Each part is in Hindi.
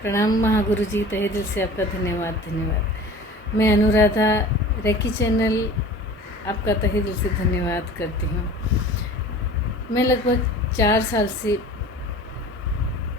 प्रणाम महागुरु जी, तहे दिल से आपका धन्यवाद। मैं अनुराधा, रेकी चैनल आपका तहे दिल से धन्यवाद करती हूँ। मैं लगभग 4 साल से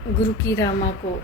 गुरु की रामा को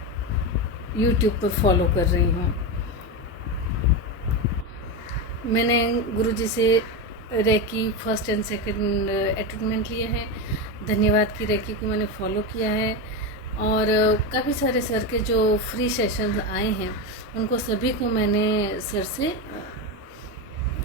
YouTube पर फॉलो कर रही हूँ। मैंने गुरु जी से reiki first and second attachment लिए हैं। धन्यवाद की रेकी को मैंने फॉलो किया है और काफ़ी सारे सर के जो फ्री सेशंस आए हैं उनको सभी को मैंने सर से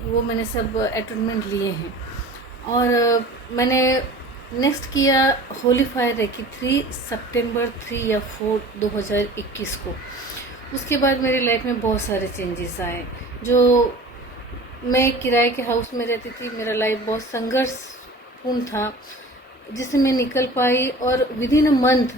मैंने सब अटैचमेंट लिए हैं। और मैंने नेक्स्ट किया होली फायर रेकी 3 सितंबर 3 या 4 2021 को। उसके बाद मेरी लाइफ में बहुत सारे चेंजेस आए। जो मैं किराए के हाउस में रहती थी, मेरा लाइफ बहुत संघर्षपूर्ण था जिससे मैं निकल पाई। और within a month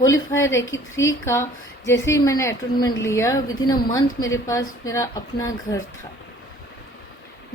holy fire reiki 3 का जैसे ही मैंने अटैचमेंट लिया, विद इन अ मंथ मेरे पास मेरा अपना घर था।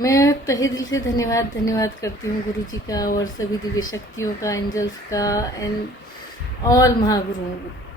मैं तहे दिल से धन्यवाद करती हूँ गुरु जी का और सभी दिव्य शक्तियों का, एंजल्स का एंड ऑल महागुरु।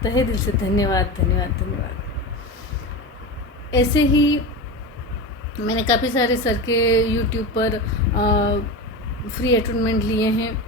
तहे दिल से धन्यवाद। ऐसे ही मैंने काफ़ी सारे सर के YouTube पर फ्री अटैचमेंट लिए हैं।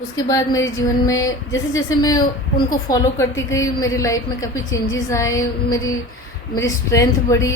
उसके बाद मेरे जीवन में जैसे जैसे मैं उनको फॉलो करती गई, मेरी लाइफ में काफ़ी चेंजेस आए। मेरी स्ट्रेंथ बढ़ी,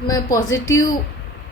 मैं पॉजिटिव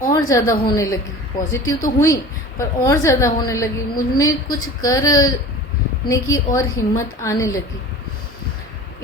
और ज़्यादा होने लगी। पॉजिटिव तो हुई पर और ज़्यादा होने लगी। मुझ में कुछ करने की और हिम्मत आने लगी।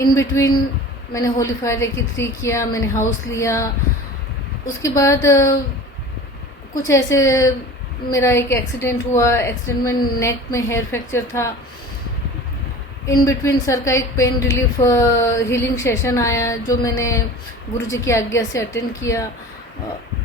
इन बिटवीन मैंने होली फायर रेकी 3 किया, मैंने हाउस लिया। उसके बाद कुछ ऐसे मेरा एक एक्सीडेंट हुआ। एक्सीडेंट में नेक में हेयर फ्रैक्चर था। इन बिटवीन सर का एक पेन रिलीफ हीलिंग सेशन आया जो मैंने गुरुजी की आज्ञा से अटेंड किया।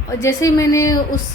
और जैसे ही मैंने उस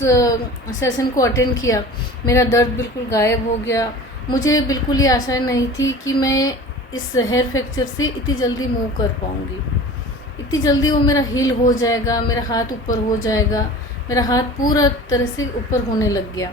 सेशन को अटेंड किया, मेरा दर्द बिल्कुल गायब हो गया। मुझे बिल्कुल ही आशा नहीं थी कि मैं इस हेयर फ्रैक्चर से इतनी जल्दी मूव कर पाऊँगी, इतनी जल्दी वो मेरा हील हो जाएगा, मेरा हाथ ऊपर हो जाएगा। मेरा हाथ पूरा तरह से ऊपर होने लग गया।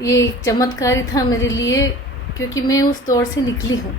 ये एक चमत्कार ही था मेरे लिए, क्योंकि मैं उस दौर से निकली हूँ।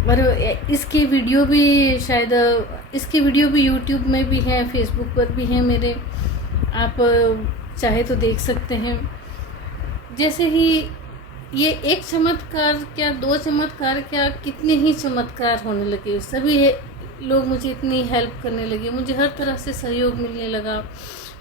और इसकी वीडियो भी YouTube में भी है, फेसबुक पर भी है मेरे। आप चाहे तो देख सकते हैं। जैसे ही ये एक चमत्कार क्या, 2 चमत्कार क्या, कितने ही चमत्कार होने लगे। सभी लोग मुझे इतनी हेल्प करने लगे, मुझे हर तरह से सहयोग मिलने लगा।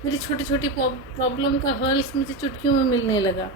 मेरी छोटी छोटी प्रॉब्लम का हल मुझे चुटकियों में मिलने लगा।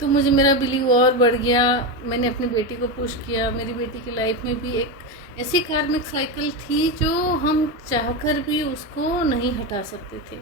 तो मुझे मेरा बिलीव और बढ़ गया। मैंने अपनी बेटी को पुश किया। मेरी बेटी की लाइफ में भी एक ऐसी कार्मिक साइकिल थी जो हम चाहकर भी उसको नहीं हटा सकते थे।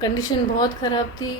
कंडीशन बहुत ख़राब थी,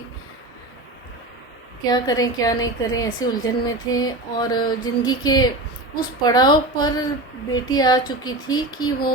क्या करें क्या नहीं करें ऐसे उलझन में थे। और ज़िंदगी के उस पड़ाव पर बेटी आ चुकी थी कि वो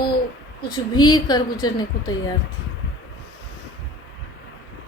कुछ भी कर गुजरने को तैयार थी।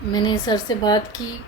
मैंने सर से बात की।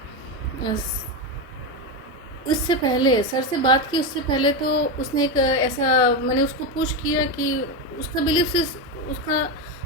उससे पहले तो उसने एक ऐसा, मैंने उसको पुश किया कि उसका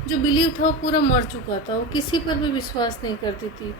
जो बिलीव था वो पूरा मर चुका था। वो किसी पर भी विश्वास नहीं करती थी,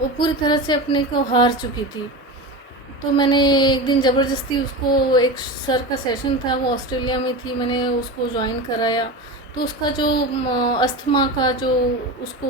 वो पूरी तरह से अपने को हार चुकी थी। तो मैंने एक दिन ज़बरदस्ती उसको, एक सर का सेशन था, वो ऑस्ट्रेलिया में थी, मैंने उसको ज्वाइन कराया। तो उसका जो अस्थमा का जो उसको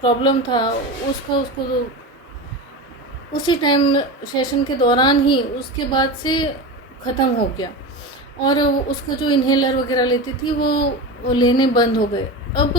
प्रॉब्लम था, उसको उसी टाइम सेशन के दौरान ही उसके बाद से ख़त्म हो गया। और उसका जो इन्हेलर वगैरह लेती थी वो लेने बंद हो गए। अब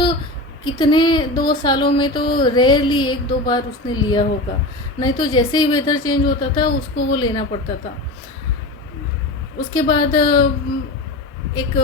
कितने 2 सालों में तो रेयरली 1-2 बार उसने लिया होगा, नहीं तो जैसे ही वेदर चेंज होता था उसको वो लेना पड़ता था। उसके बाद एक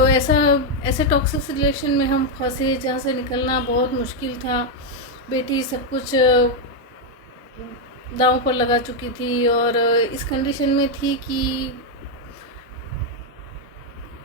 ऐसे टॉक्सिक रिलेशन में हम फंसे जहाँ से निकलना बहुत मुश्किल था। बेटी सब कुछ दांव पर लगा चुकी थी और इस कंडीशन में थी कि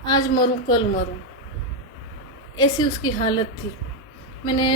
आज मरूं कल मरूं, ऐसी उसकी हालत थी। मैंने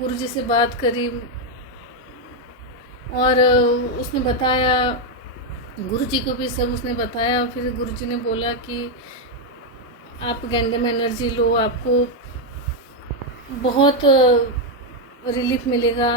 गुरुजी से बात करी और उसने बताया, गुरुजी को भी सब उसने बताया। फिर गुरुजी ने बोला कि आप गैंडम एनर्जी लो, आपको बहुत रिलीफ मिलेगा।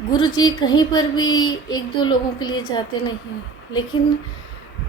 गुरुजी कहीं पर भी 1-2 लोगों के लिए जाते नहीं हैं, लेकिन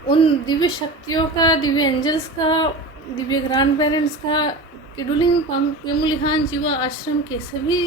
उन दिव्य शक्तियों का, दिव्य एंजल्स का, दिव्य ग्रैंड पेरेंट्स का, किडुलिंग पेमुलिहान जीवा आश्रम के सभी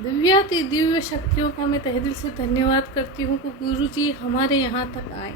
दिव्याति दिव्य शक्तियों का मैं तहे दिल से धन्यवाद करती हूँ कि गुरु जी हमारे यहाँ तक आए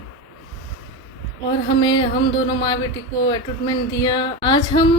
और हम दोनों माँ बेटी को अटैचमेंट दिया। आज हम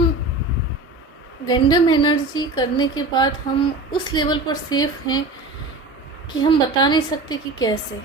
गैंडम एनर्जी करने के बाद हम उस लेवल पर सेफ हैं कि हम बता नहीं सकते कि कैसे।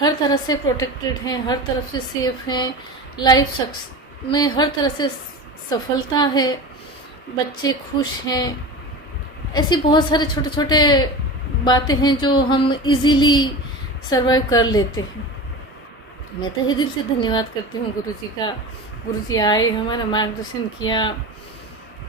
हर तरह से प्रोटेक्टेड हैं, हर तरफ से सेफ हैं, लाइफ में हर तरह से सफलता है, बच्चे खुश हैं। ऐसी बहुत सारे छोटे छोटे बातें हैं जो हम इजीली सरवाइव कर लेते हैं। मैं तहे दिल से धन्यवाद करती हूँ गुरु जी का। गुरु जी आए, हमारा मार्गदर्शन किया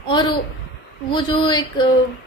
और वो जो एक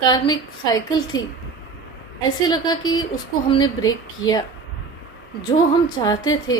कार्मिक साइकिल थी, ऐसे लगा कि उसको हमने ब्रेक किया। जो हम चाहते थे,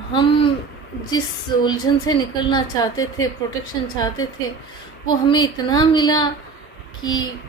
हम जिस उलझन से निकलना चाहते थे, प्रोटेक्शन चाहते थे, वो हमें इतना मिला कि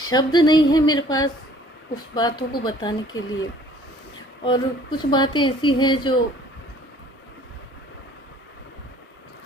शब्द नहीं है मेरे पास उस बातों को बताने के लिए। और कुछ बातें ऐसी हैं जो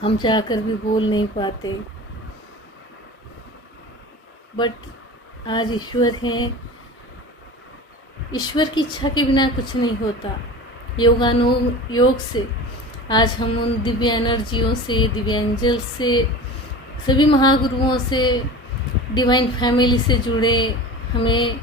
हम चाहकर भी बोल नहीं पाते, बट आज ईश्वर हैं। ईश्वर की इच्छा के बिना कुछ नहीं होता। योग से आज हम उन दिव्य एनर्जियों से, दिव्य एंजल्स से, सभी महागुरुओं से, डिवाइन फैमिली से जुड़े। हमें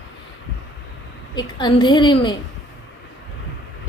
एक अंधेरे में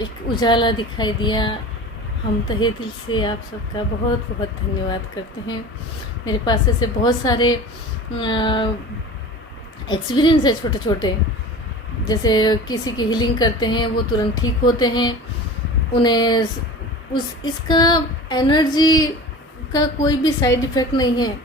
एक उजाला दिखाई दिया। हम तहे दिल से आप सबका बहुत बहुत धन्यवाद करते हैं। मेरे पास ऐसे बहुत सारे एक्सपीरियंस है छोटे छोटे। जैसे किसी की हीलिंग करते हैं, वो तुरंत ठीक होते हैं। उन्हें इसका एनर्जी का कोई भी साइड इफ़ेक्ट नहीं है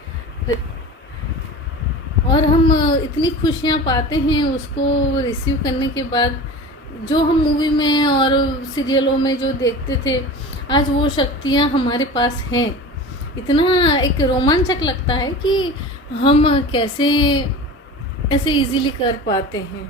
और हम इतनी खुशियाँ पाते हैं उसको रिसीव करने के बाद। जो हम मूवी में और सीरियलों में जो देखते थे, आज वो शक्तियाँ हमारे पास हैं। इतना एक रोमांचक लगता है कि हम कैसे ऐसे इजीली कर पाते हैं।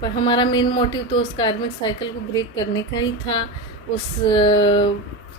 पर हमारा मेन मोटिव तो उस कार्मिक साइकिल को ब्रेक करने का ही था। उस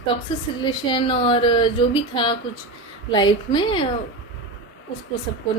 टॉक्सिक रिलेशन और जो भी था कुछ लाइफ में, उसको सबको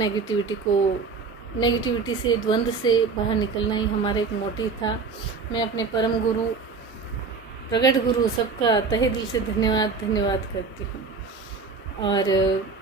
नेगेटिविटी से, द्वंद्व से बाहर निकलना ही हमारा एक मोटिव था। मैं अपने परम गुरु, प्रगट गुरु सबका तहे दिल से धन्यवाद करती हूँ। और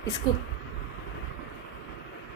इसको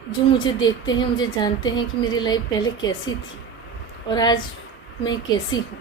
जो मुझे देखते हैं, मुझे जानते हैं कि मेरी लाइफ पहले कैसी थी और आज मैं कैसी हूँ,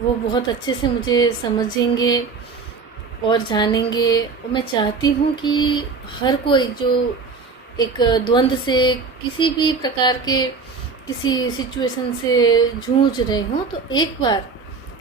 वो बहुत अच्छे से मुझे समझेंगे और जानेंगे। और मैं चाहती हूँ कि हर कोई जो एक द्वंद्व से, किसी भी प्रकार के किसी सिचुएशन से जूझ रहे हों, तो एक बार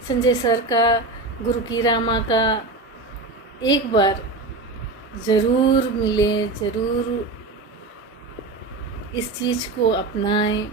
संजय सर का, गुरु की रामा का एक बार ज़रूर मिले, ज़रूर इस चीज़ को अपनाएं।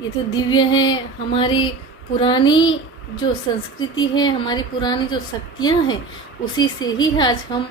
ये तो दिव्य है। हमारी पुरानी जो संस्कृति है, हमारी पुरानी जो शक्तियाँ हैं, उसी से ही आज हम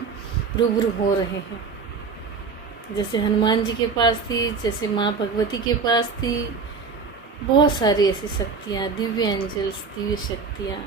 रूबरू हो रहे हैं। जैसे हनुमान जी के पास थी, जैसे माँ भगवती के पास थी, बहुत सारी ऐसी शक्तियाँ, दिव्य एंजल्स, दिव्य शक्तियाँ।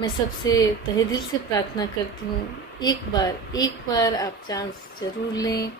मैं सबसे तहे दिल से प्रार्थना करती हूँ, एक बार आप चांस ज़रूर लें,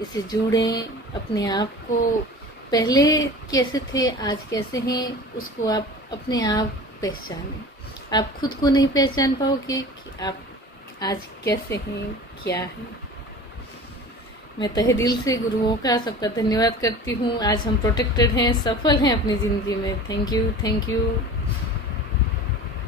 इसे जुड़ें। अपने आप को पहले कैसे थे, आज कैसे हैं, उसको आप अपने आप पहचानें। आप खुद को नहीं पहचान पाओगे कि आप आज कैसे हैं, क्या हैं। मैं तहे दिल से गुरुओं का सबका धन्यवाद करती हूँ। आज हम प्रोटेक्टेड हैं, सफल हैं अपनी ज़िंदगी में। Thank you.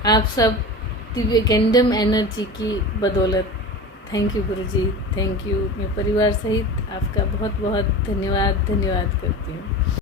आप सब दिव्य गैंडम एनर्जी की बदौलत। Thank you Guruji, thank you. मैं परिवार सहित आपका बहुत बहुत धन्यवाद करती हूँ।